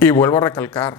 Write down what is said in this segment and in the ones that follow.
Y vuelvo a recalcar,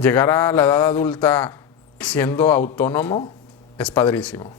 llegar a la edad adulta siendo autónomo es padrísimo.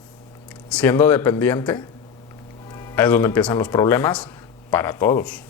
Siendo dependiente es donde empiezan los problemas para todos.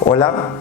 Hola,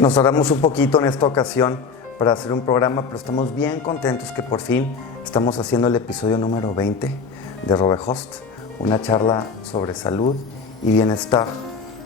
nos tardamos un poquito en esta ocasión para hacer un programa, pero estamos bien contentos que por fin estamos haciendo el episodio número 20 de Robehost, una charla sobre salud y bienestar.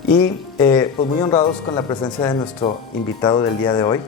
Y pues muy honrados con la presencia de nuestro invitado del día de hoy,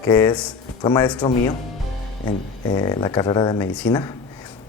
que fue maestro mío en la carrera de medicina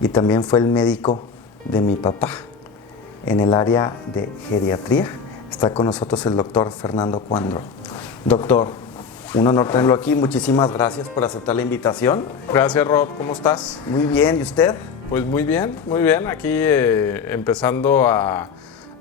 y también fue el médico de mi papá en el área de geriatría. Está con nosotros el doctor Fernando Cuandro. Doctor, un honor tenerlo aquí. Muchísimas gracias por aceptar la invitación. Gracias, Rob. ¿Cómo estás? Muy bien. ¿Y usted? Pues muy bien, muy bien. Aquí empezando a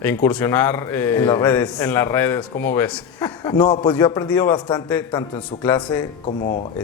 incursionar en las redes. En las redes, ¿cómo ves? No, pues yo he aprendido bastante, tanto en su clase como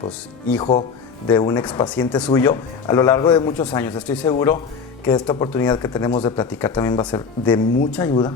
pues, hijo de un expaciente suyo, a lo largo de muchos años. Estoy seguro que esta oportunidad que tenemos de platicar también va a ser de mucha ayuda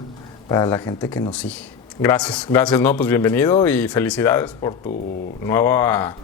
para la gente que nos sigue. Gracias, gracias. No, pues bienvenido y felicidades por tu nueva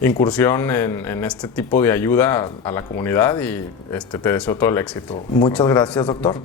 incursión en este tipo de ayuda a la comunidad y te deseo todo el éxito. Muchas gracias, doctor.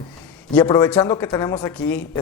Y aprovechando que tenemos aquí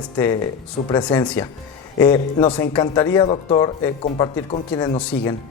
su presencia, nos encantaría, doctor, compartir con quienes nos siguen,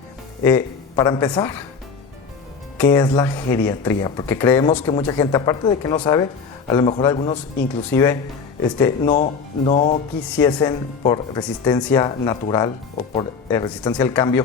para empezar, ¿qué es la geriatría? Porque creemos que mucha gente, aparte de que no sabe, a lo mejor algunos inclusive no quisiesen por resistencia natural o por resistencia al cambio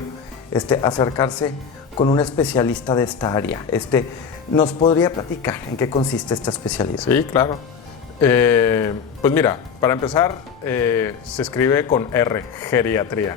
acercarse con un especialista de esta área. ¿Nos podría platicar en qué consiste esta especialidad? Sí, claro. Pues mira, para empezar, se escribe con R, geriatría,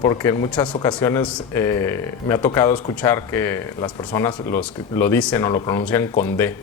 porque en muchas ocasiones me ha tocado escuchar que las personas lo dicen o lo pronuncian con D,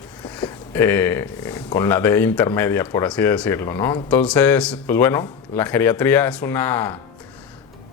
con la D intermedia, por así decirlo, ¿no? Entonces, pues bueno, la geriatría es una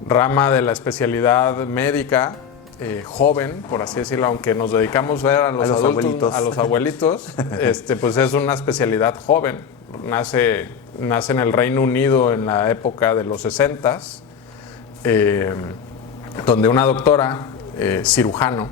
rama de la especialidad médica joven, por así decirlo, aunque nos dedicamos a ver a los adultos, a los abuelitos, pues es una especialidad joven. Nace en el Reino Unido en la época de los 60s, donde una doctora, cirujano,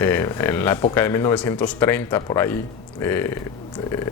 en la época de 1930, por ahí,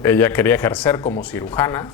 ella quería ejercer como cirujana,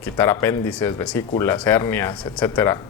quitar apéndices, vesículas, hernias, etcétera.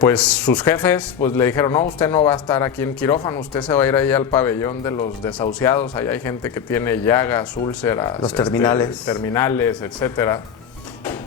Pues sus jefes pues le dijeron, no, usted no va a estar aquí en quirófano, usted se va a ir ahí al pabellón de los desahuciados, ahí hay gente que tiene llagas, úlceras, los terminales, etcétera.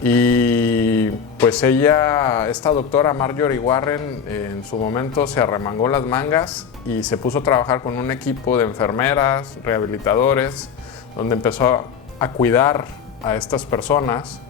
Y pues esta doctora Marjorie Warren, en su momento se arremangó las mangas y se puso a trabajar con un equipo de enfermeras, rehabilitadores, donde empezó a cuidar a estas personas,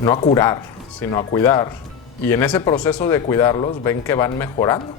no a curar, sino a cuidar. Y en ese proceso de cuidarlos ven que van mejorando.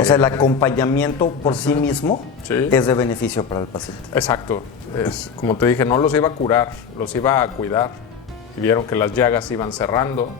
O sea, el acompañamiento por sí mismo es de beneficio para el paciente. Exacto. Como te dije, no los iba a curar, los iba a cuidar. Y vieron que las llagas iban cerrando,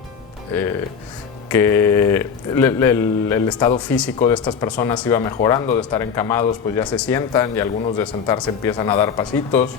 que el estado físico de estas personas iba mejorando, de estar encamados, pues ya se sientan y algunos de sentarse empiezan a dar pasitos.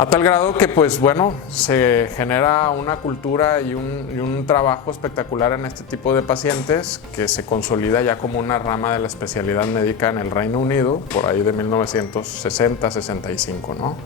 A tal grado que, pues bueno, se genera una cultura y un trabajo espectacular en este tipo de pacientes que se consolida ya como una rama de la especialidad médica en el Reino Unido, por ahí de 1960-65, ¿no?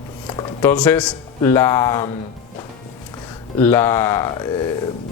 Entonces,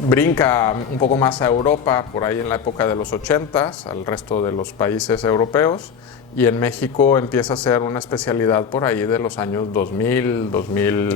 brinca un poco más a Europa, por ahí en la época de los 80s, al resto de los países europeos, y en México empieza a ser una especialidad por ahí de los años 2000,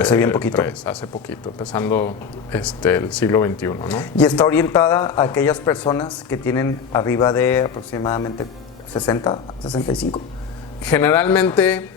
hace bien poquito. Hace poquito, empezando el siglo XXI, ¿no? Y está orientada a aquellas personas que tienen arriba de aproximadamente 60, 65. Generalmente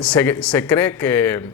se cree que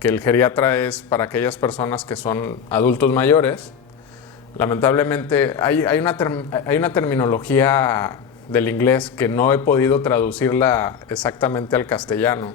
el geriatra es para aquellas personas que son adultos mayores. Lamentablemente hay una terminología del inglés que no he podido traducirla exactamente al castellano,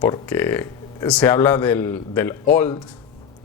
porque se habla del old,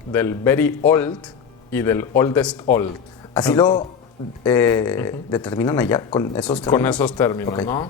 del very old y del oldest old. ¿Así lo determinan allá con esos términos? Con esos términos, okay. ¿no?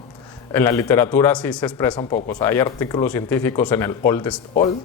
En la literatura sí se expresa un poco. O sea, hay artículos científicos en el oldest old,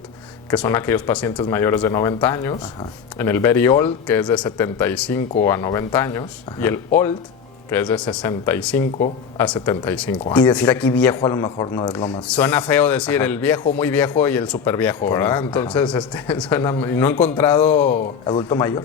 que son aquellos pacientes mayores de 90 años. Ajá. En el very old, que es de 75 a 90 años. Ajá. Y el old, que es de 65 a 75 años. Y decir aquí viejo a lo mejor no es lo más... Suena feo decir ajá. el viejo, muy viejo y el súper viejo, ¿verdad? Entonces, suena... Y no he encontrado... ¿Adulto mayor?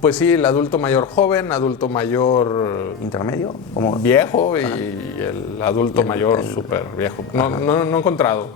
Pues sí, el adulto mayor joven, adulto mayor... ¿Intermedio? ¿Cómo? Viejo y el adulto mayor súper viejo. No he encontrado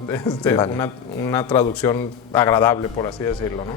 vale. una traducción agradable, por así decirlo, ¿no?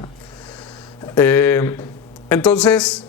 Entonces...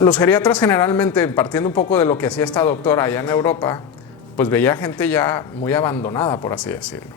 Los geriatras generalmente, partiendo un poco de lo que hacía esta doctora allá en Europa, pues veía gente ya muy abandonada, por así decirlo.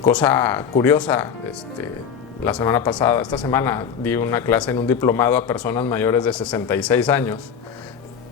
Cosa curiosa, esta semana di una clase en un diplomado a personas mayores de 66 años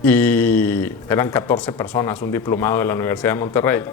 y eran 14 personas, un diplomado de la Universidad de Monterrey.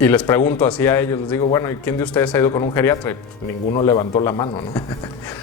Y les pregunto así a ellos, les digo, bueno, ¿y quién de ustedes ha ido con un geriatra? Y pues, ninguno levantó la mano, ¿no?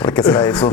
¿Por qué será eso?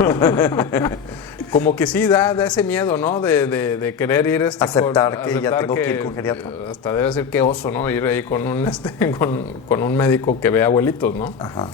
Como que sí da ese miedo, ¿no? De querer ir... aceptar que ya tengo que ir con geriatra. Hasta debe ser qué oso, ¿no? Ir ahí con un médico que ve abuelitos, ¿no? Ajá.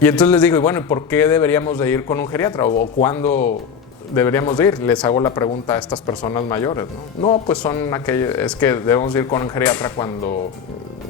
Y entonces les digo, bueno, ¿y por qué deberíamos de ir con un geriatra? ¿O cuándo deberíamos de ir? Les hago la pregunta a estas personas mayores, ¿no? No, pues es que debemos ir con un geriatra cuando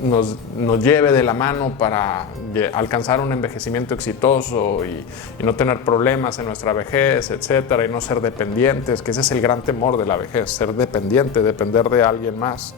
nos lleve de la mano para alcanzar un envejecimiento exitoso y no tener problemas en nuestra vejez, etcétera, y no ser dependientes, que ese es el gran temor de la vejez, ser dependiente, depender de alguien más.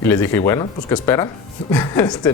Y les dije, bueno, pues ¿qué esperan?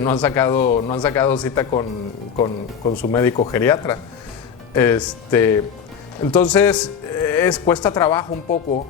No han sacado cita con su médico geriatra. Entonces, cuesta trabajo un poco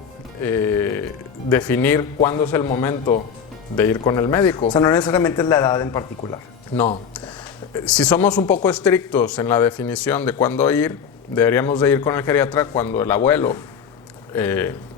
definir cuándo es el momento de ir con el médico. O sea, no necesariamente es la edad en particular. No. Si somos un poco estrictos en la definición de cuándo ir, deberíamos de ir con el geriatra cuando el abuelo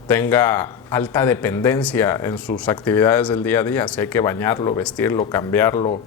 tenga alta dependencia en sus actividades del día a día. Si hay que bañarlo, vestirlo, cambiarlo,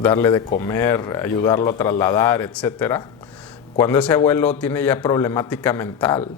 darle de comer, ayudarlo a trasladar, etcétera. Cuando ese abuelo tiene ya problemática mental,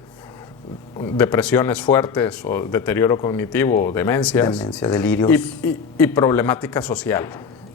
depresiones fuertes o deterioro cognitivo, demencias. Demencia, delirios. Y problemática social.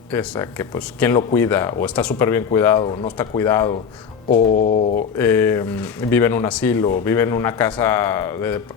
Esa que pues quién lo cuida, o está súper bien cuidado, o no está cuidado, o vive en un asilo, vive en una casa,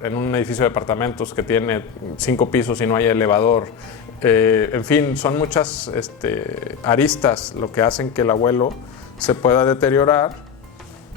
en un edificio de departamentos que tiene 5 pisos y no hay elevador. En fin, son muchas aristas lo que hacen que el abuelo se pueda deteriorar.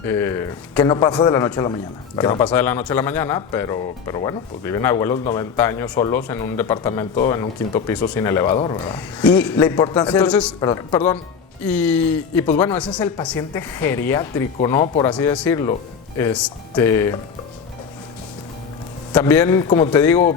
Que no pasa de la noche a la mañana, ¿verdad? Que no pasa de la noche a la mañana, pero bueno, pues viven abuelos 90 años solos en un departamento, en un 5º piso sin elevador, ¿verdad? Y la importancia... Entonces, perdón. Y pues bueno, ese es el paciente geriátrico, ¿no? Por así decirlo. También, como te digo,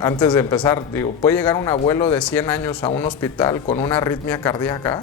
antes de empezar, puede llegar un abuelo de 100 años a un hospital con una arritmia cardíaca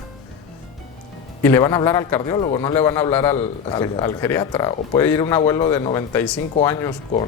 y le van a hablar al cardiólogo, no le van a hablar al geriatra. O puede ir un abuelo de 95 años con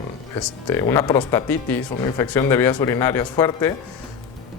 una prostatitis, una infección de vías urinarias fuerte,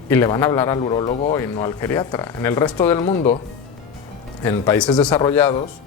y le van a hablar al urólogo y no al geriatra. En el resto del mundo, en países desarrollados,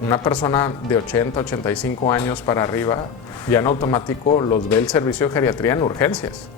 una persona de 80, 85 años para arriba, ya en automático los ve el servicio de geriatría en urgencias.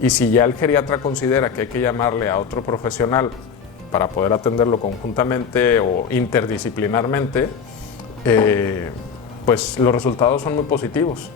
Y si ya el geriatra considera que hay que llamarle a otro profesional para poder atenderlo conjuntamente o interdisciplinarmente, pues los resultados son muy positivos.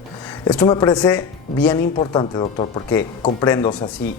Esto me parece bien importante, doctor, porque comprendo, o sea, si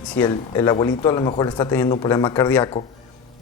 el abuelito a lo mejor está teniendo un problema cardíaco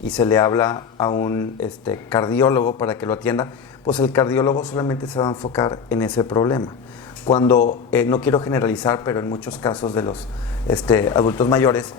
y se le habla a un cardiólogo para que lo atienda, pues el cardiólogo solamente se va a enfocar en ese problema. Cuando, no quiero generalizar, pero en muchos casos de los adultos mayores,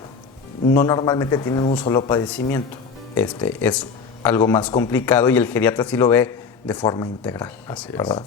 no normalmente tienen un solo padecimiento. Es algo más complicado y el geriatra sí lo ve de forma integral. Así es. ¿Verdad?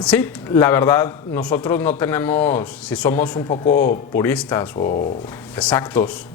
Sí, la verdad, nosotros no tenemos, si somos un poco puristas o exactos,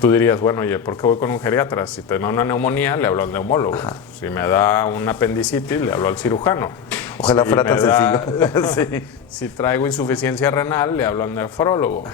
tú dirías, bueno, oye, ¿por qué voy con un geriatra? Si te da una neumonía, le hablo al neumólogo. Ajá. Si me da una apendicitis, le hablo al cirujano. Ojalá fuera tan sencillo. Sí. Si traigo insuficiencia renal, le hablo al nefrólogo.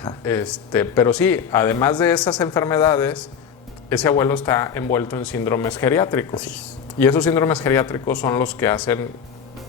Pero sí, además de esas enfermedades, ese abuelo está envuelto en síndromes geriátricos. Y esos síndromes geriátricos son los que hacen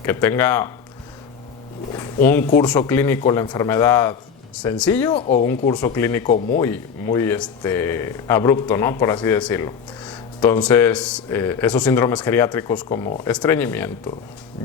que tenga un curso clínico la enfermedad sencillo o un curso clínico muy abrupto, ¿no? Por así decirlo. Entonces, esos síndromes geriátricos como estreñimiento,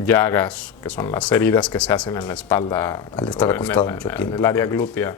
llagas, que son las heridas que se hacen en la espalda, al estar acostado mucho tiempo, en el área glútea,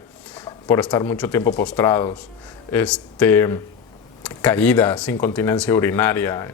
por estar mucho tiempo postrados, caídas, incontinencia urinaria,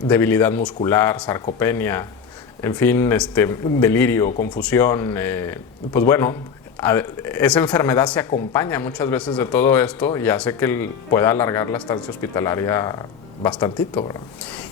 debilidad muscular, sarcopenia, en fin, delirio, confusión, pues bueno, esa enfermedad se acompaña muchas veces de todo esto y hace que pueda alargar la estancia hospitalaria bastantito, ¿verdad?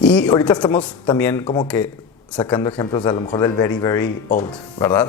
Y ahorita estamos también como que sacando ejemplos de a lo mejor del very, very old, ¿verdad?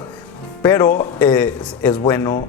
Pero es bueno,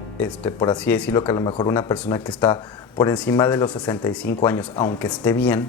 por así decirlo, que a lo mejor una persona que está por encima de los 65 años, aunque esté bien,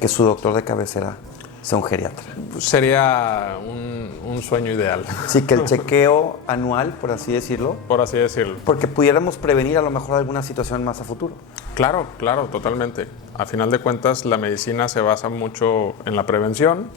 que su doctor de cabecera sea un geriatra. Sería un sueño ideal. Sí, que el chequeo anual, por así decirlo. Por así decirlo. Porque pudiéramos prevenir a lo mejor alguna situación más a futuro. Claro, claro, totalmente. A final de cuentas, la medicina se basa mucho en la prevención,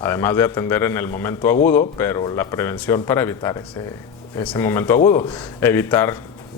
además de atender en el momento agudo, pero la prevención para evitar ese momento agudo. Evitar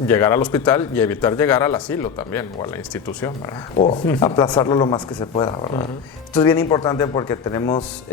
llegar al hospital y evitar llegar al asilo también, o a la institución, ¿verdad? O aplazarlo lo más que se pueda, ¿verdad? Esto es bien importante porque tenemos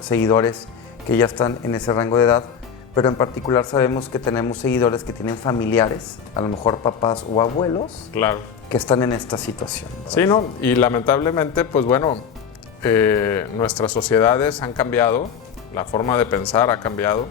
seguidores que ya están en ese rango de edad, pero en particular sabemos que tenemos seguidores que tienen familiares, a lo mejor papás o abuelos, claro, que están en esta situación, ¿verdad? Sí, ¿no? Y lamentablemente, pues bueno, nuestras sociedades han cambiado, la forma de pensar ha cambiado.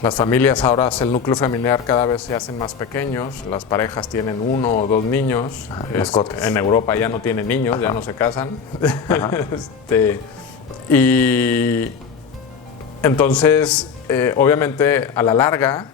Las familias ahora, el núcleo familiar cada vez se hacen más pequeños, las parejas tienen 1 o 2 niños, en Europa ya no tienen niños, ya no se casan. Y entonces, obviamente, a la larga,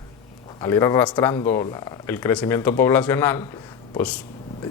al ir arrastrando el crecimiento poblacional, pues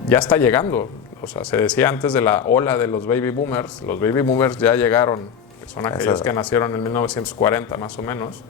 ya está llegando. O sea, se decía antes de la ola de los baby boomers ya llegaron, que son aquellos que nacieron en 1940 más o menos,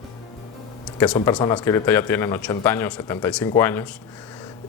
que son personas que ahorita ya tienen 80 años, 75 años,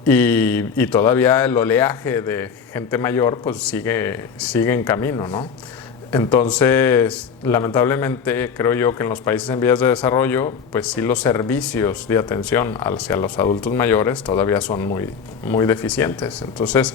y todavía el oleaje de gente mayor pues sigue en camino, ¿no? Entonces, lamentablemente, creo yo que en los países en vías de desarrollo, pues sí, los servicios de atención hacia los adultos mayores todavía son muy, muy deficientes. Entonces,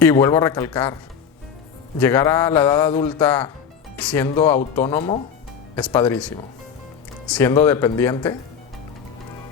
y vuelvo a recalcar, llegar a la edad adulta siendo autónomo es padrísimo. Siendo dependiente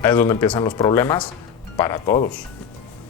es donde empiezan los problemas para todos,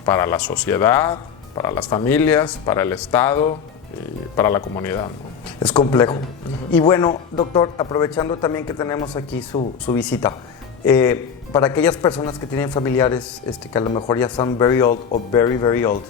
para la sociedad, para las familias, para el Estado y para la comunidad, ¿no? Es complejo. Y bueno, doctor, aprovechando también que tenemos aquí su visita, para aquellas personas que tienen familiares que a lo mejor ya son very old o very, very old,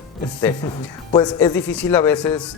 pues es difícil a veces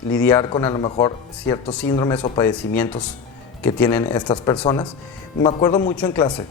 lidiar con a lo mejor ciertos síndromes o padecimientos que tienen estas personas. Me acuerdo mucho en clase,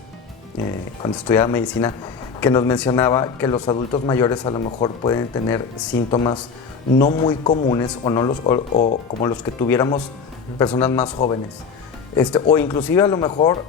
cuando estudiaba medicina, que nos mencionaba que los adultos mayores a lo mejor pueden tener síntomas no muy comunes o como los que tuviéramos personas más jóvenes. O inclusive a lo mejor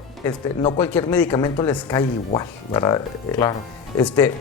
no cualquier medicamento les cae igual, ¿verdad? Claro.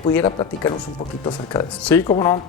¿Pudiera platicarnos un poquito acerca de esto? Sí, cómo no.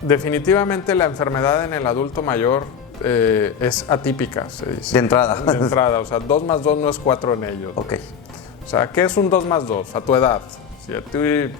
Definitivamente la enfermedad en el adulto mayor es atípica, se dice. De entrada. De entrada, o sea, 2 más 2 no es 4 en ellos. Ok. O sea, ¿qué es un 2 más 2? A tu edad. Si a ti,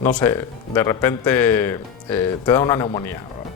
no sé, de repente te da una neumonía, ¿verdad?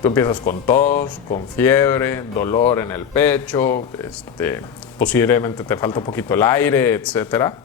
Tú empiezas con tos, con fiebre, dolor en el pecho, posiblemente te falta un poquito el aire, etcétera.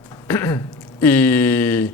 Y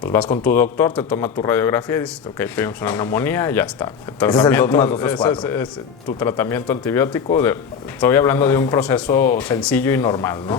pues vas con tu doctor, te toma tu radiografía y dices, ok, tenemos una neumonía y ya está. Ese es el 2 más 2 es 4. Es tu tratamiento antibiótico. Estoy hablando de un proceso sencillo y normal, ¿no?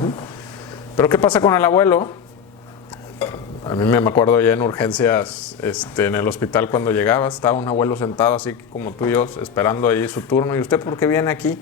Pero ¿qué pasa con el abuelo? A mí me acuerdo ya en urgencias, en el hospital cuando llegaba, estaba un abuelo sentado así como tú y yo, esperando ahí su turno. ¿Y usted por qué viene aquí?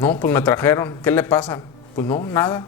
No, pues me trajeron. ¿Qué le pasa? Pues no, nada.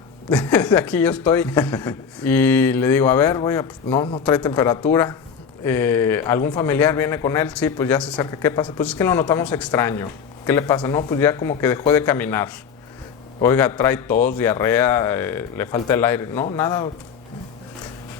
De aquí yo estoy. Y le digo, a ver, oiga, pues no trae temperatura. ¿Algún familiar viene con él? Sí, pues ya se acerca. ¿Qué pasa? Pues es que lo notamos extraño. ¿Qué le pasa? No, pues ya como que dejó de caminar. Oiga, trae tos, diarrea, le falta el aire. No, nada.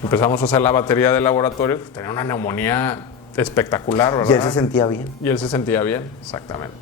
Empezamos a hacer la batería de laboratorio. Pues tenía una neumonía espectacular, ¿verdad? Y él se sentía bien. Y él se sentía bien, exactamente.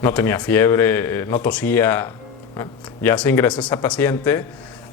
No tenía fiebre, no tosía. Ya se ingresa esa paciente,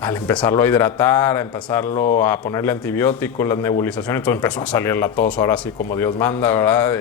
al empezarlo a hidratar, a empezarlo a ponerle antibióticos, las nebulizaciones, entonces empezó a salir la tos, ahora sí como Dios manda, ¿verdad?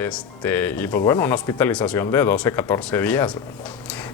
Y pues bueno, una hospitalización de 12, 14 días. ¿Verdad?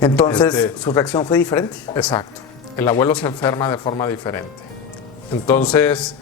Entonces, su reacción fue diferente. Exacto. El abuelo se enferma de forma diferente. Entonces,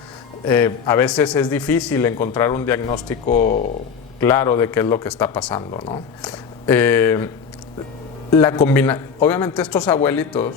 a veces es difícil encontrar un diagnóstico claro de qué es lo que está pasando, ¿no? Obviamente estos abuelitos,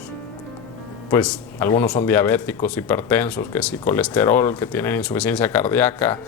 pues algunos son diabéticos, hipertensos, que sí, colesterol, que tienen insuficiencia cardíaca,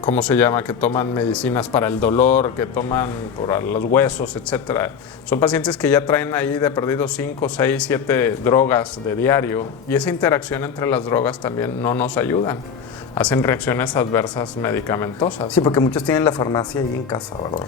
¿cómo se llama? Que toman medicinas para el dolor, que toman por los huesos, etc. Son pacientes que ya traen ahí de perdido 5, 6, 7 drogas de diario, y esa interacción entre las drogas también no nos ayudan. Hacen reacciones adversas medicamentosas. Sí, porque muchos tienen la farmacia ahí en casa, ¿verdad?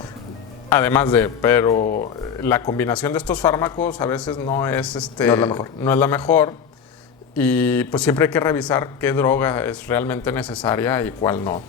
Además pero la combinación de estos fármacos a veces no es la mejor. No es la mejor, y pues siempre hay que revisar qué droga es realmente necesaria y cuál no.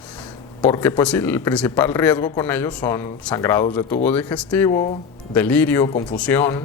Porque pues sí, el principal riesgo con ellos son sangrados de tubo digestivo, delirio, confusión.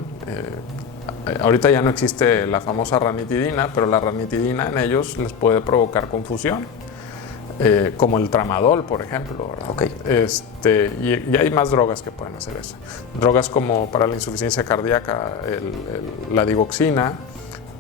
Ahorita ya no existe la famosa ranitidina, pero la ranitidina en ellos les puede provocar confusión. Como el tramadol, por ejemplo, ¿verdad? Okay. Y hay más drogas que pueden hacer eso. Drogas como para la insuficiencia cardíaca, la digoxina,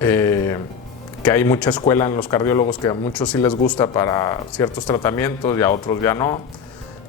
que hay mucha escuela en los cardiólogos que a muchos sí les gusta para ciertos tratamientos y a otros ya no.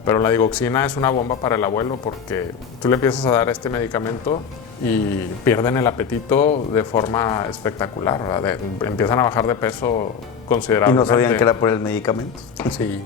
Pero la digoxina es una bomba para el abuelo, porque tú le empiezas a dar este medicamento y pierden el apetito de forma espectacular, ¿verdad? Empiezan a bajar de peso considerablemente. ¿Y no sabían que era por el medicamento? Sí.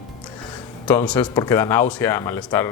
Entonces, porque da náusea, malestar,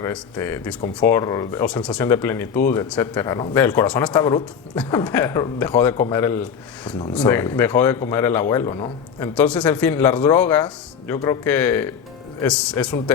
disconfort o sensación de plenitud, etcétera, ¿no? El corazón está bruto, pero dejó de comer dejó de comer el abuelo, ¿no? Entonces, en fin, las drogas, yo creo que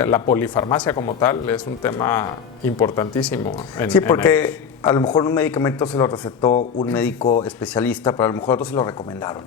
la polifarmacia como tal es un tema importantísimo. Sí, porque a lo mejor un medicamento se lo recetó un médico especialista, pero a lo mejor otros se lo recomendaron.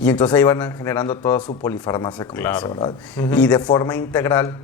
Y entonces ahí van generando toda su polifarmacia, como dice, ¿verdad? Y de forma integral,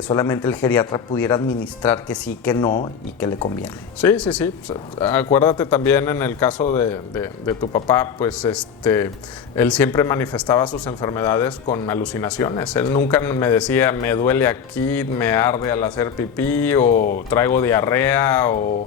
solamente el geriatra pudiera administrar que sí, que no y que le conviene. Sí. Pues, acuérdate también en el caso de tu papá, pues él siempre manifestaba sus enfermedades con alucinaciones. Él nunca me decía, me duele aquí, me arde al hacer pipí, o traigo diarrea, o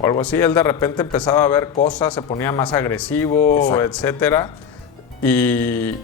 algo así. Él de repente empezaba a ver cosas, se ponía más agresivo, etcétera. Y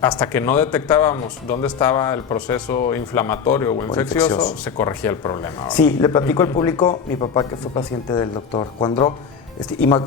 hasta que no detectábamos dónde estaba el proceso inflamatorio o infeccioso, se corregía el problema, ¿verdad? Sí, le platico al público, mi papá, que fue paciente del doctor Juandró,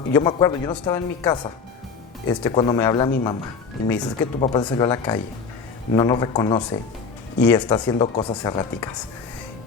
yo me acuerdo, yo no estaba en mi casa cuando me habla mi mamá y me dice, es que tu papá se salió a la calle, no nos reconoce y está haciendo cosas erráticas.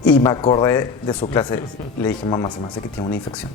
Y me acordé de su clase, le dije, mamá, se me hace que tiene una infección.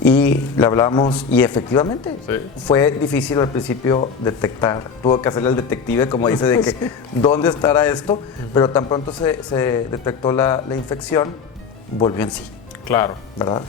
Y le hablamos y efectivamente fue difícil al principio detectar, tuvo que hacerle el detective, como dice, de que dónde estará esto, pero tan pronto se detectó la infección, volvió en sí. Claro. ¿Verdad?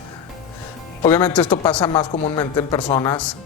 Obviamente esto pasa más comúnmente en personas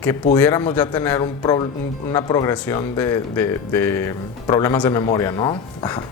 que pudiéramos ya tener una progresión de problemas de memoria, ¿no? Ajá.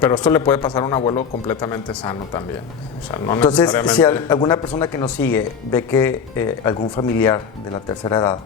Pero esto le puede pasar a un abuelo completamente sano también. O sea, no entonces, necesariamente... si alguna persona que nos sigue ve que algún familiar de la tercera edad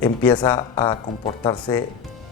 empieza a comportarse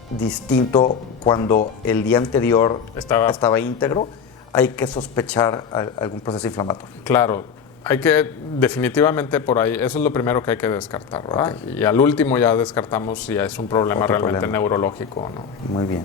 distinto cuando el día anterior estaba íntegro, hay que sospechar algún proceso inflamatorio. Claro. Hay que, definitivamente por ahí, eso es lo primero que hay que descartar, ¿verdad? Okay. Y al último ya descartamos si es un problema realmente neurológico o no. Muy bien.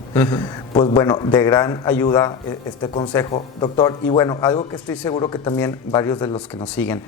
Pues bueno, de gran ayuda este consejo, doctor. Y bueno, algo que estoy seguro que también varios de los que nos siguen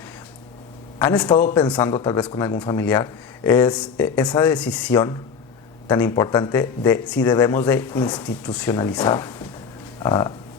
han estado pensando, tal vez con algún familiar, es esa decisión tan importante de si debemos de institucionalizar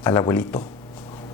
al abuelito,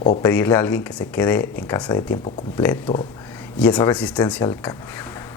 o pedirle a alguien que se quede en casa de tiempo completo, y esa resistencia al cambio.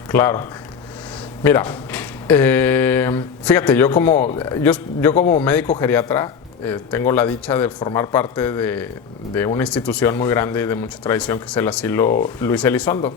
Claro. Mira, fíjate, yo como médico geriatra tengo la dicha de formar parte de una institución muy grande y de mucha tradición, que es el asilo Luis Elizondo.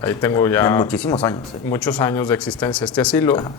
Ahí tengo ya muchísimos años. Muchos años de existencia este asilo. Ajá.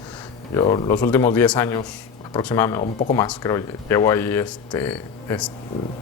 Yo los últimos 10 años aproximadamente, un poco más creo, llevo ahí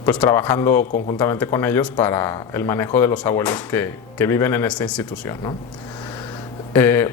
pues trabajando conjuntamente con ellos para el manejo de los abuelos que viven en esta institución, ¿no?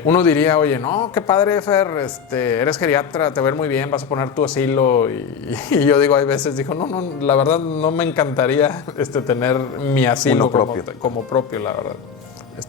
Uno diría, oye, no, qué padre, Fer, eres geriatra, te va a ver muy bien, vas a poner tu asilo. Y yo digo, hay veces, digo, no, la verdad no me encantaría tener mi asilo como propio, la verdad.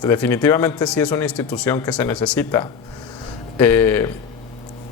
Definitivamente sí es una institución que se necesita.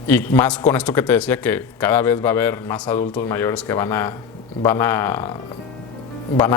Y más con esto que te decía, que cada vez va a haber más adultos mayores que van a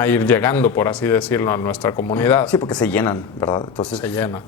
ir llegando, por así decirlo, a nuestra comunidad. Sí, porque se llenan, ¿verdad? Se llena.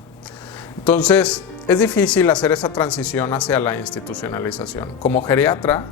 Entonces, es difícil hacer esa transición hacia la institucionalización. Como geriatra,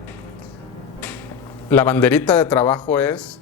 la banderita de trabajo es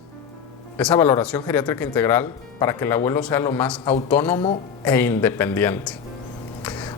esa valoración geriátrica integral para que el abuelo sea lo más autónomo e independiente.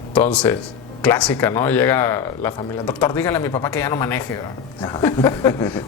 Entonces, clásica, ¿no? Llega la familia, doctor, dígale a mi papá que ya no maneje.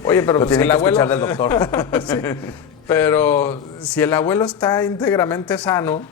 Oye, pero si el abuelo... del doctor. Sí. Pero si el abuelo está íntegramente sano,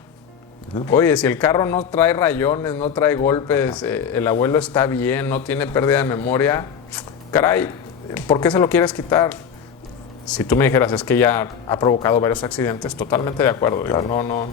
oye, si el carro no trae rayones, no trae golpes, el abuelo está bien, no tiene pérdida de memoria, caray, ¿por qué se lo quieres quitar? Si tú me dijeras, es que ya ha provocado varios accidentes, totalmente de acuerdo. Claro. Digo,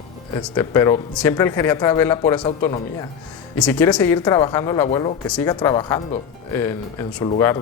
pero siempre el geriatra vela por esa autonomía. Y si quiere seguir trabajando el abuelo, que siga trabajando en su lugar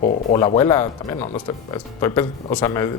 o la abuela también,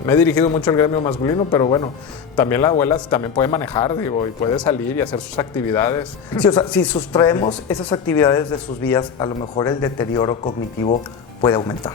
me he dirigido mucho al gremio masculino, pero bueno, también la abuela también puede manejar, digo, y puede salir y hacer sus actividades. Sí, o sea, si sustraemos esas actividades de sus vidas, a lo mejor el deterioro cognitivo puede aumentar,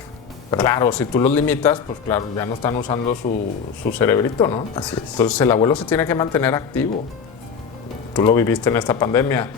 ¿verdad? Claro, si tú los limitas, pues claro, ya no están usando su cerebrito, ¿no? Así es. Entonces el abuelo se tiene que mantener activo. Tú lo viviste en esta pandemia.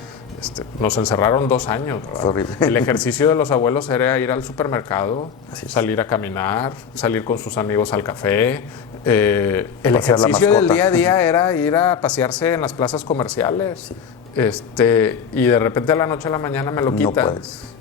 Nos encerraron 2 años, ¿verdad? Fue horrible. El ejercicio de los abuelos era ir al supermercado, salir a caminar, salir con sus amigos al café. El ejercicio del día a día era ir a pasearse en las plazas comerciales. Sí. Y de repente a la noche a la mañana me lo quitan. No puedes.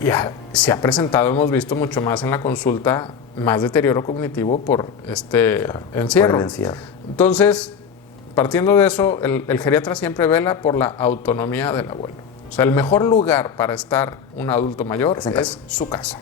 Y se ha presentado, hemos visto mucho más en la consulta, más deterioro cognitivo por encierro. Por el encierro. Entonces, partiendo de eso, el geriatra siempre vela por la autonomía del abuelo. O sea, el mejor lugar para estar un adulto mayor es su casa.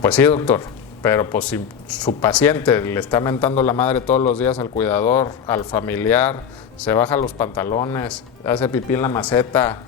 Pues sí, doctor, pero pues si su paciente le está mentando la madre todos los días al cuidador, al familiar, se baja los pantalones, hace pipí en la maceta,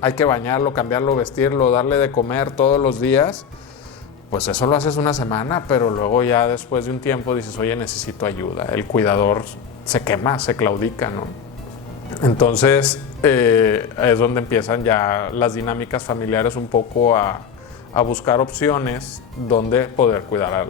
hay que bañarlo, cambiarlo, vestirlo, darle de comer todos los días, pues eso lo haces una semana, pero luego ya después de un tiempo dices, oye, necesito ayuda. El cuidador se quema, se claudica, ¿no? Entonces es donde empiezan ya las dinámicas familiares un poco a buscar opciones donde poder cuidar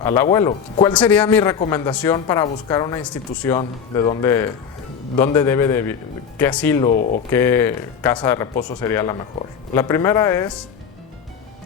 al abuelo. ¿Cuál sería mi recomendación para buscar una institución de dónde debe de vivir? ¿Qué asilo o qué casa de reposo sería la mejor? La primera es,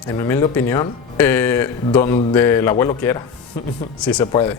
en mi humilde opinión, donde el abuelo quiera, si se puede.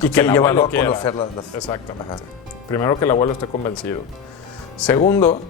Y que el abuelo quiera. Conocer Exactamente. Ajá. Primero, que el abuelo esté convencido. Segundo,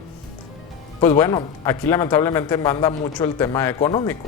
pues bueno, aquí lamentablemente manda mucho el tema económico.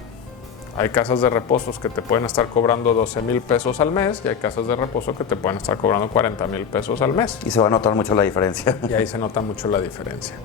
Hay casas de reposos que te pueden estar cobrando 12,000 pesos al mes y hay casas de reposo que te pueden estar cobrando 40,000 pesos al mes. Y se va a notar mucho la diferencia. Y ahí se nota mucho la diferencia.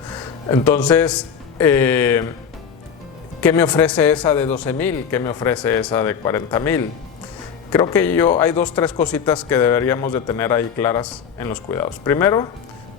Entonces, ¿qué me ofrece esa de 12,000? ¿Qué me ofrece esa de 40,000? Creo que hay 2, 3 cositas que deberíamos de tener ahí claras en los cuidados. Primero,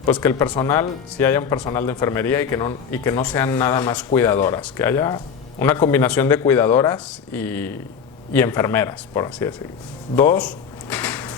pues que el personal, si haya un personal de enfermería y que no sean nada más cuidadoras, que haya una combinación de cuidadoras y enfermeras, por así decirlo. 2,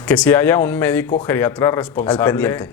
que si haya un médico geriatra responsable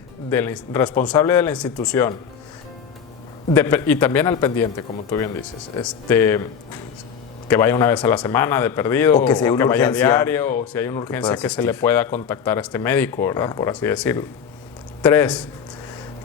de la institución y también al pendiente, como tú bien dices, que vaya una vez a la semana de perdido, o que vaya diario, o si hay una urgencia que se le pueda contactar a este médico, ¿verdad? Ajá. Por así decirlo. 3,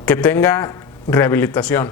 que tenga rehabilitación.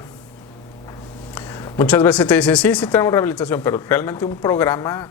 Muchas veces te dicen, sí tenemos rehabilitación, pero realmente un programa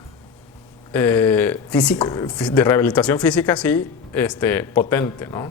físico de rehabilitación física sí, potente, ¿no?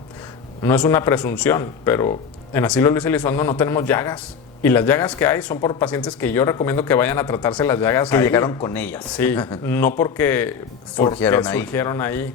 No es una presunción, pero en Asilo Luis Elizondo no tenemos llagas. Y las llagas que hay son por pacientes que yo recomiendo que vayan a tratarse las llagas que ahí. Llegaron con ellas. Sí, no porque surgieron ahí.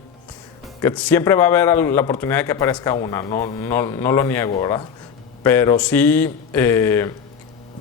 Que siempre va a haber la oportunidad de que aparezca una, no lo niego, ¿verdad? Pero sí,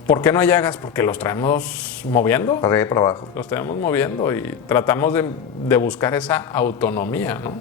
¿por qué no hay llagas? Porque los traemos moviendo. Para arriba y para abajo. Los traemos moviendo y tratamos de buscar esa autonomía, ¿no?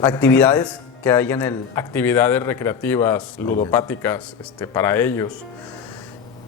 Actividades que hay en el... Actividades recreativas, ludopáticas, para ellos.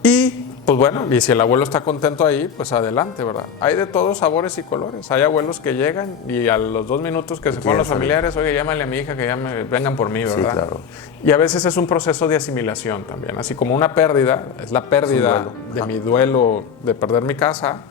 Y, pues bueno, y si el abuelo está contento ahí, pues adelante, ¿verdad? Hay de todos sabores y colores. Hay abuelos que llegan y a los 2 minutos que se ponen los familiares, oye, llámale a mi hija que vengan por mí, ¿verdad? Sí, claro. Y a veces es un proceso de asimilación también. Así como una pérdida, es la pérdida de mi duelo de perder mi casa,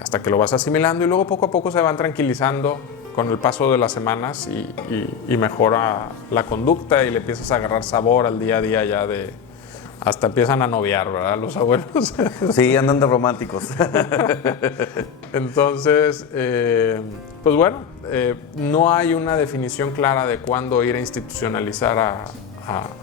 hasta que lo vas asimilando y luego poco a poco se van tranquilizando con el paso de las semanas y mejora la conducta y le empiezas a agarrar sabor al día a día ya de... Hasta empiezan a noviar, ¿verdad? Los abuelos. Sí, andan de románticos. Entonces, pues bueno, no hay una definición clara de cuándo ir a institucionalizar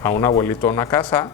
a un abuelito a una casa,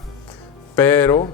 pero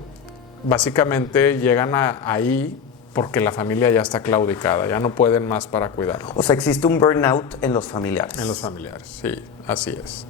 básicamente llegan ahí porque la familia ya está claudicada, ya no pueden más para cuidarlo. O sea, existe un burnout en los familiares. En los familiares, sí, así es.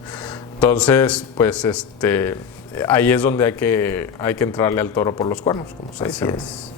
Entonces, pues ahí es donde hay que entrarle al toro por los cuernos, como se dice. Así es.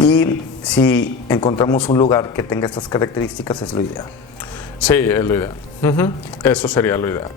Y si encontramos un lugar que tenga estas características, es lo ideal. Sí, es lo ideal. Eso sería lo ideal.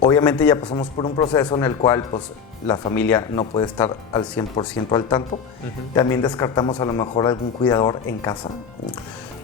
Obviamente ya pasamos por un proceso en el cual pues, la familia no puede estar al 100% al tanto. También descartamos a lo mejor algún cuidador en casa.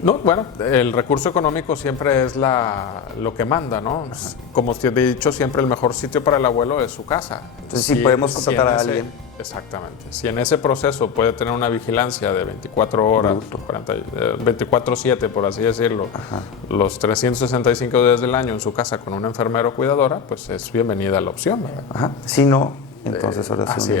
No, bueno, el recurso económico siempre es lo que manda, ¿no? Ajá. Como te he dicho, siempre el mejor sitio para el abuelo es su casa. Entonces, si podemos contratar a alguien. Exactamente. Si en ese proceso puede tener una vigilancia de 24 horas, 24/7, por así decirlo, ajá, los 365 días del año en su casa con una enfermera o cuidadora, pues es bienvenida la opción, ¿verdad? Ajá. Si no, entonces ahora es una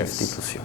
institución.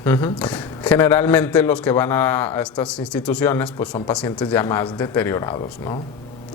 Generalmente los que van a estas instituciones pues son pacientes ya más deteriorados, ¿no?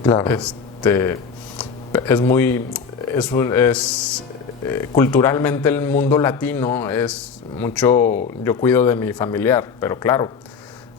Claro. Culturalmente el mundo latino es mucho, yo cuido de mi familiar, pero claro,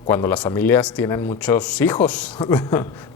cuando las familias tienen muchos hijos,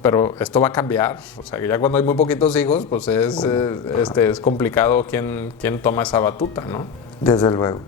pero esto va a cambiar, o sea, que ya cuando hay muy poquitos hijos, pues es complicado quién toma esa batuta, ¿no? Desde luego.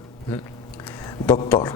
Doctor,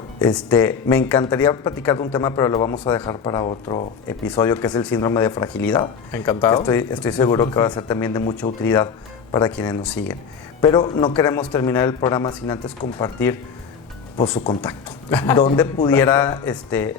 me encantaría platicar de un tema, pero lo vamos a dejar para otro episodio, que es el síndrome de fragilidad. Encantado. Estoy seguro que va a ser también de mucha utilidad para quienes nos siguen. Pero no queremos terminar el programa sin antes compartir pues, su contacto. ¿Dónde pudiera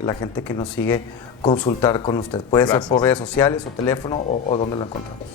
la gente que nos sigue consultar con usted? ¿Puede ser por redes sociales o teléfono o dónde lo encontramos?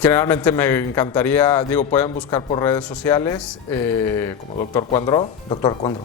Generalmente me encantaría, pueden buscar por redes sociales como Dr. Cuandró. Dr. Cuandró.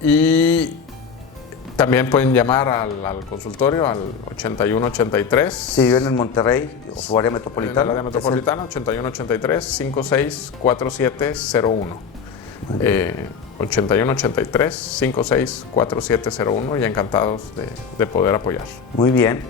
Y también pueden llamar al consultorio al 8183. Si viven en Monterrey o su área metropolitana. En el área metropolitana, 8183-564701. 8183-564701 y encantados de poder apoyar. Muy bien.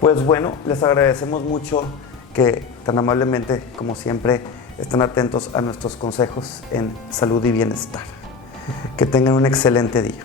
Pues bueno, les agradecemos mucho que tan amablemente, como siempre, están atentos a nuestros consejos en salud y bienestar. Que tengan un excelente día.